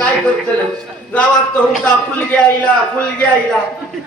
काय करतलं गावात तर हुंता फुलग्या आईला फुलग्या आईला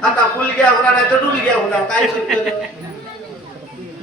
आता फुलग्या होणार नाही तर डुलग्या होणार काय करतलं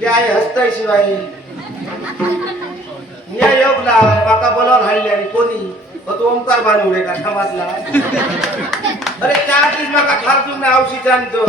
गाय हसताय शिवाय न्याय योगला बाका बोलावून हाणले आणि कोणी तो ओंकार बांधवडे का समाजला अरे चार दिवस माका ठारतून नाही औषध आणतो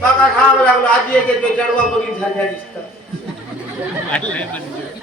बाका खावं लागलो आजी एक येतो चढवा बघीन सारख्या दिसतात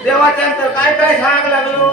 देवाच्या अंतर काय काय सांग लागलो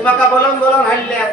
माका बोलवून हाणल्या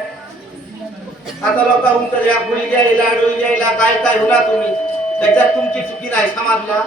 आता लोक म्हणतात या फुलग्या येला डुलग्या येला काय काय होणार तुम्ही त्याच्यात तुमची चुकी नाही समाजला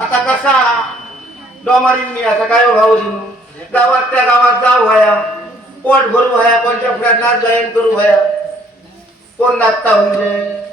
आता कसा डोमारींनी असं काय भाऊजींनी गावात त्या गावात जाऊ व्हाया पोट भरू व्हाया कोणत्या फुड्यात नाच गायन करू व्हाया कोण नाचता म्हणजे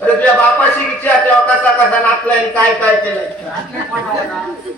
अरे तुझ्या बापाशी विचार तेव्हा कसा कसा नाचलाय काय काय केलंय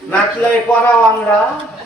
नाचलंय कोणा वांगडा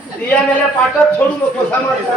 तिया मेल्या पाठच सोडू नको समजला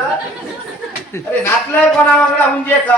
अरे नाचलंय कोणा वांगडा म्हणजे का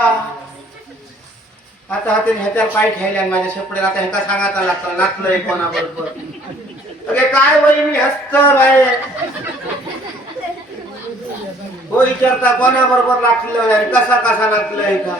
आता हाते ह्याच्यावर पाय ठेवल्या माझ्या शेपडेला आता ह्याचा सांगायचा लागला नाचलंय कोणा बरोबर अरे काय वय मी हसत राय हो विचारता कोणा बरोबर नाचलं कसा कसा नाचलंय का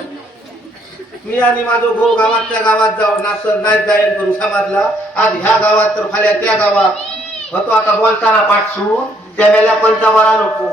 मी आणि माझं भाऊ गावातल्या गावात जाऊ नाचत नाच गायन करू समाजला आज ह्या गावात तर फाल्या त्या गावात होतो आता बोलताना पाठसू त्या वेळेला कोणता बरा नको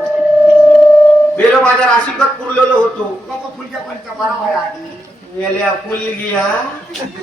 बेलो माझ्या राशिकत पुरलेलो होतो फुलच्या पंचा बरा मेल्या फुलगिया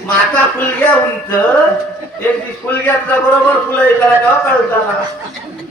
माता फुलग्या उंच एक दिवस फुलग्याचा बरोबर फुलं येतात तेव्हा कळताना